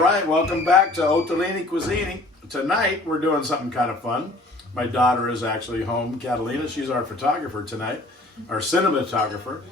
All right, welcome back to Ottolini Cuisine. Tonight we're doing something kind of fun. My daughter is actually home, Catalina. She's our photographer tonight, our cinematographer,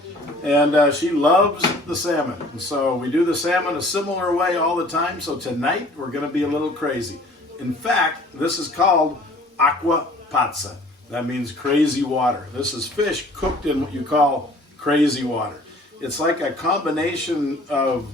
and she loves the salmon. And so we do the salmon a similar way all the time. So tonight we're going to be a little crazy. In fact, this is called Acqua Pazza. That means crazy water. This is fish cooked in what you call crazy water. It's like a combination of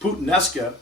puttanesca,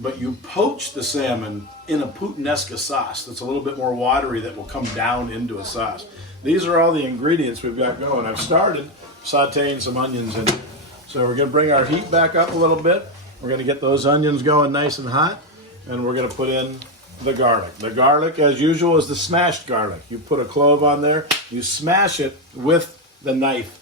but you poach the salmon in a puttanesca sauce that's a little bit more watery that will come down into a sauce. These are all the ingredients we've got going. I've started sauteing some onions in it. So we're going to bring our heat back up a little bit. We're going to get those onions going nice and hot, and we're going to put in the garlic. The garlic, as usual, is the smashed garlic. You put a clove on there, you smash it with the knife,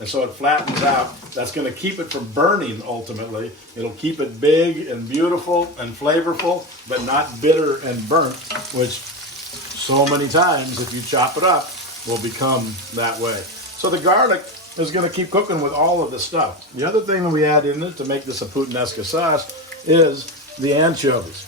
and so it flattens out. That's going to keep it from burning, ultimately. It'll keep it big and beautiful and flavorful, but not bitter and burnt, which so many times, if you chop it up, will become that way. So the garlic is going to keep cooking with all of the stuff. The other thing that we add in it to make this a puttanesca sauce is the anchovies.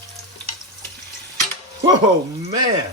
Whoa, man!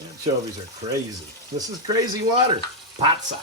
Anchovies are crazy. This is crazy water. Pazza.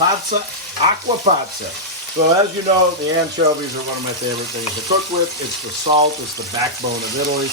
Pazza, Acqua Pazza. So as you know, the anchovies are one of my favorite things to cook with. It's the salt, it's the backbone of Italy.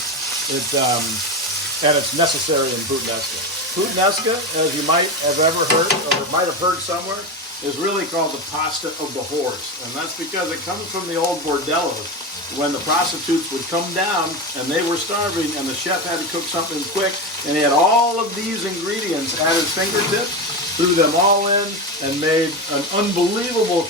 And it's necessary in puttanesca. Puttanesca, as you might have ever heard, or might have heard somewhere, is really called the pasta of the horse. And that's because it comes from the old bordellos, when the prostitutes would come down and they were starving and the chef had to cook something quick, and he had all of these ingredients at his fingertips, threw them all in, and made an unbelievably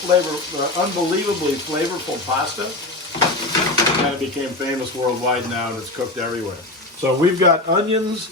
flavorful pasta. And it became famous worldwide now, and it's cooked everywhere. So we've got onions,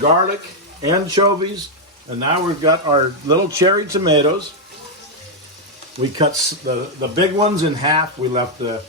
garlic, anchovies, and now we've got our little cherry tomatoes. We cut the big ones in half. We left the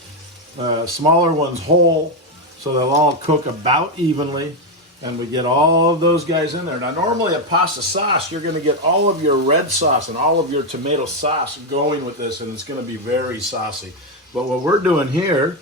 smaller ones whole, so they'll all cook about evenly. And we get all of those guys in there. Now, normally a pasta sauce, you're going to get all of your red sauce and all of your tomato sauce going with this, and it's going to be very saucy. But what we're doing here,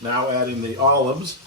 now adding the olives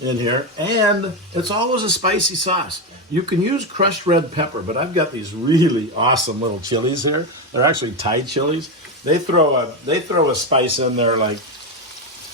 in here, and it's always a spicy sauce. You can use crushed red pepper, but I've got these really awesome little chilies here. They're actually Thai chilies. They throw a spice in there like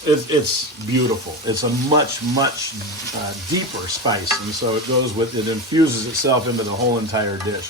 it's beautiful. It's a much deeper spice, and so it infuses itself into the whole entire dish.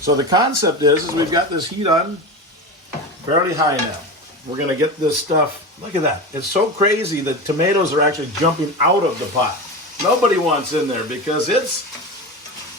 So the concept is we've got this heat on fairly high now. We're gonna get this stuff. Look at that. It's so crazy that tomatoes are actually jumping out of the pot. Nobody wants in there because it's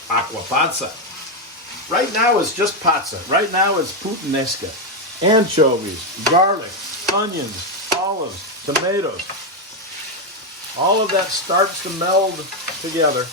Acqua Pazza. Right now it's just pazza. Right now it's puttanesca, anchovies, garlic, onions, olives, tomatoes. All of that starts to meld together,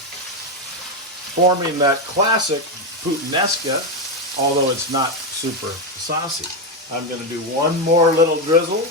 forming that classic puttanesca, although it's not super saucy. I'm going to do one more little drizzle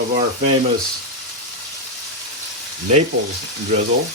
of our famous Naples drizzle.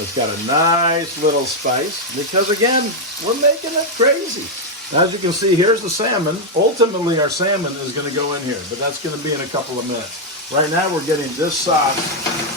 It's got a nice little spice because, again, we're making it crazy. As you can see, here's the salmon. Ultimately, our salmon is going to go in here, but that's going to be in a couple of minutes. Right now, we're getting this sauce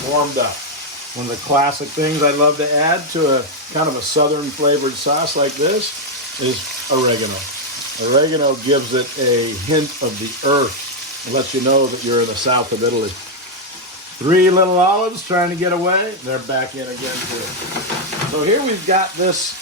warmed up. One of the classic things I love to add to a kind of a southern flavored sauce like this is oregano. Oregano gives it a hint of the earth. It lets you know that you're in the south of Italy. 3 little olives trying to get away. They're back in again too. So here we've got this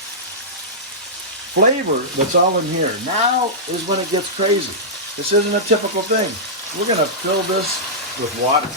flavor that's all in here. Now is when it gets crazy. This isn't a typical thing. We're going to fill this with water,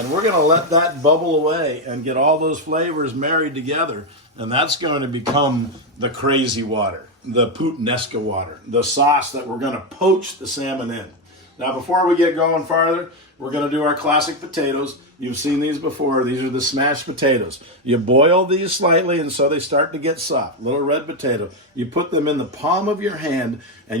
and we're going to let that bubble away and get all those flavors married together, and that's going to become the crazy water, the puttanesca water, the sauce that we're going to poach the salmon in. Now, before we get going farther, we're going to do our classic potatoes. You've seen these before. These are the smashed potatoes. You boil these slightly, and so they start to get soft. Little red potato. You put them in the palm of your hand, and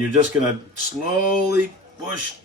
you're just going to slowly push,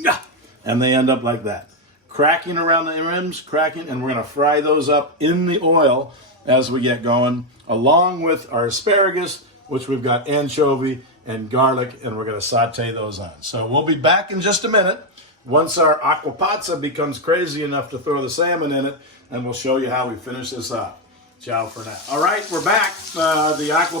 and they end up like that. Cracking around the rims, cracking, and we're going to fry those up in the oil as we get going, along with our asparagus, which we've got anchovy and garlic, and we're going to saute those on. So we'll be back in just a minute. once our Acqua Pazza becomes crazy enough to throw the salmon in it, and we'll show you how we finish this up. Ciao for now. All right, we're back. The Acqua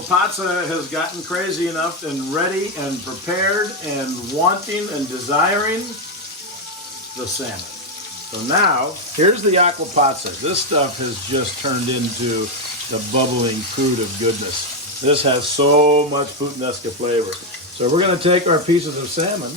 Pazza has gotten crazy enough and ready and prepared and wanting and desiring the salmon. So now, here's the Acqua Pazza. This stuff has just turned into the bubbling crude of goodness. This has so much puttanesca flavor. So we're going to take our pieces of salmon.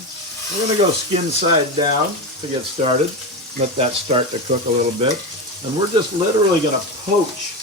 We're going to go skin side down to get started. Let that start to cook a little bit. And we're just literally going to poach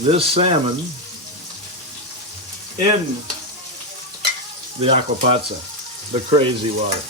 this salmon in the Acqua Pazza, the crazy water.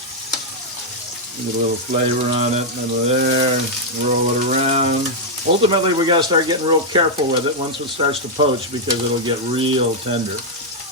Get a little flavor on it, and there, roll it around. Ultimately, we got to start getting real careful with it once it starts to poach because it'll get real tender,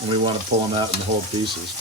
and we want to pull them out in whole pieces.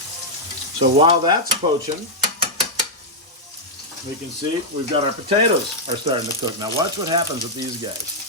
So while that's poaching, we can see we've got our potatoes are starting to cook. Now watch what happens with these guys.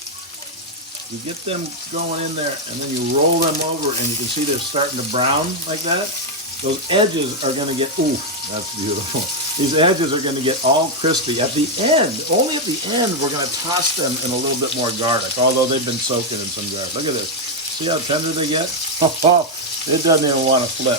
You get them going in there, and then you roll them over, and you can see they're starting to brown like that. Those edges are going to get, ooh, that's beautiful. These edges are going to get all crispy. At the end, only at the end, we're going to toss them in a little bit more garlic, although they've been soaking in some garlic. Look at this. See how tender they get? Oh, it doesn't even want to flip.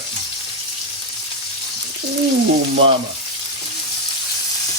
Ooh, mama.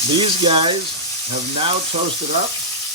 These guys have now toasted up,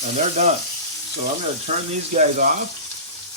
and they're done. So I'm going to turn these guys off,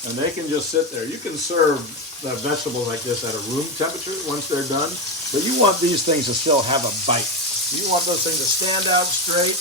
and they can just sit there. You can serve vegetables like this at a room temperature once they're done, but you want these things to still have a bite. You want those things to stand out straight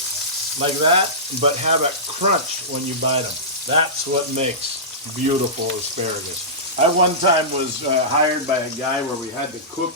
like that, but have a crunch when you bite them. That's what makes beautiful asparagus. I one time was hired by a guy where we had to cook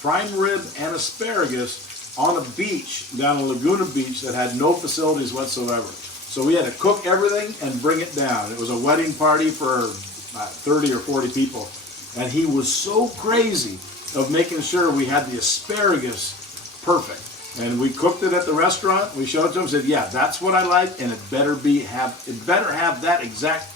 prime rib and asparagus on a beach, down a Laguna Beach that had no facilities whatsoever. So we had to cook everything and bring it down. It was a wedding party for 30 or 40 people. And he was so crazy of making sure we had the asparagus perfect. And we cooked it at the restaurant. We showed it to him, said, yeah, that's what I like, and it better have that exact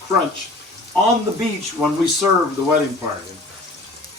crunch on the beach when we serve the wedding party.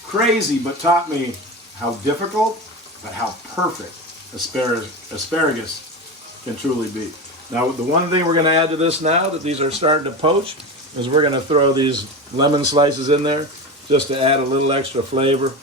Crazy, but taught me how difficult, but how perfect asparagus can truly be. Now, the one thing we're going to add to this now that these are starting to poach is we're going to throw these lemon slices in there just to add a little extra flavor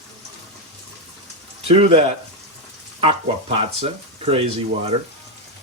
to that Acqua Pazza, crazy water.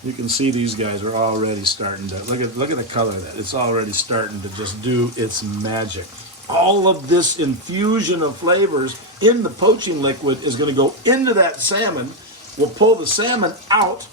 You can see these guys are already starting to, look at the color of that. It's already starting to just do its magic. All of this infusion of flavors in the poaching liquid is going to go into that salmon. We'll pull the salmon out.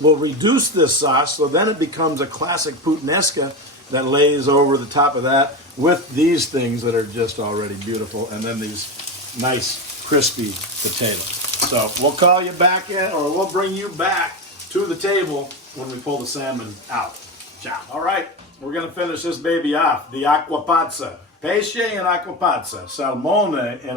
We'll reduce this sauce, so then it becomes a classic puttanesca that lays over the top of that with these things that are just already beautiful, and then these nice crispy potatoes. So we'll call you back in, or we'll bring you back to the table when we pull the salmon out. Ciao. All right, we're going to finish this baby off. The Acqua Pazza. Pesce in Acqua Pazza. Salmon in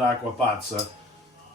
Acqua Pazza.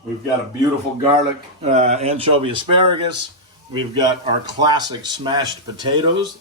We've got a beautiful garlic anchovy asparagus. We've got our classic smashed potatoes.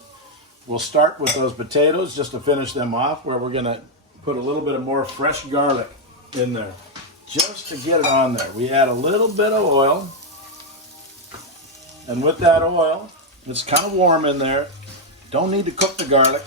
We'll start with those potatoes just to finish them off, where we're going to put a little bit of more fresh garlic in there just to get it on there. We add a little bit of oil, and with that oil, it's kind of warm in there. Don't need to cook the garlic.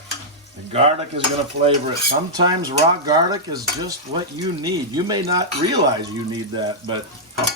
The garlic is going to flavor it. Sometimes raw garlic is just what you need. You may not realize you need that, but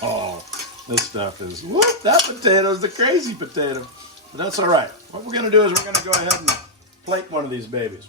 oh, this stuff is, whoop, that potato is the crazy potato. But that's all right. What we're going to do is we're going to go ahead and plate one of these babies.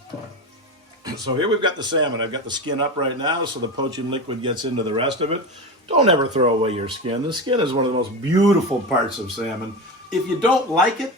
So here we've got the salmon. I've got the skin up right now so the poaching liquid gets into the rest of it. Don't ever throw away your skin. The skin is one of the most beautiful parts of salmon. If you don't like it,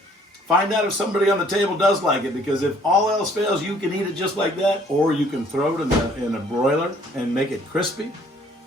find out if somebody on the table does like it, because if all else fails, you can eat it just like that, or you can throw it in a broiler and make it crispy.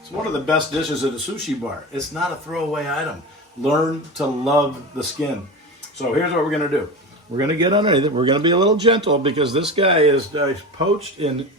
It's one of the best dishes at a sushi bar. It's not a throwaway item. Learn to love the skin. So here's what we're going to do. We're going to get underneath it. We're going to be a little gentle because this guy is poached and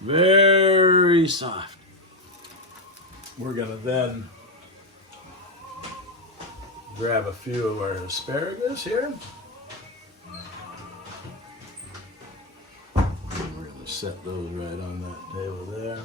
very soft. We're going to then grab a few of our asparagus here. We're going to set those right on that table there.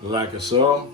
Like so.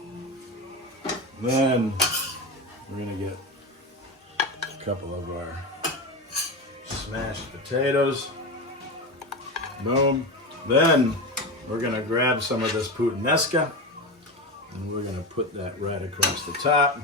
Then we're going to get a couple of our smashed potatoes. Boom. Then we're going to grab some of this puttanesca and we're going to put that right across the top.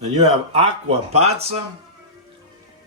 And you have Acqua Pazza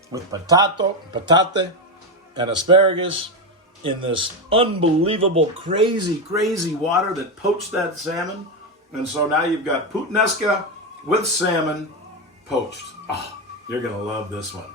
with patate, and asparagus in this unbelievable, crazy water that poached that salmon. And so now you've got puttanesca with salmon poached. Oh, you're going to love this one.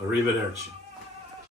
Arrivederci.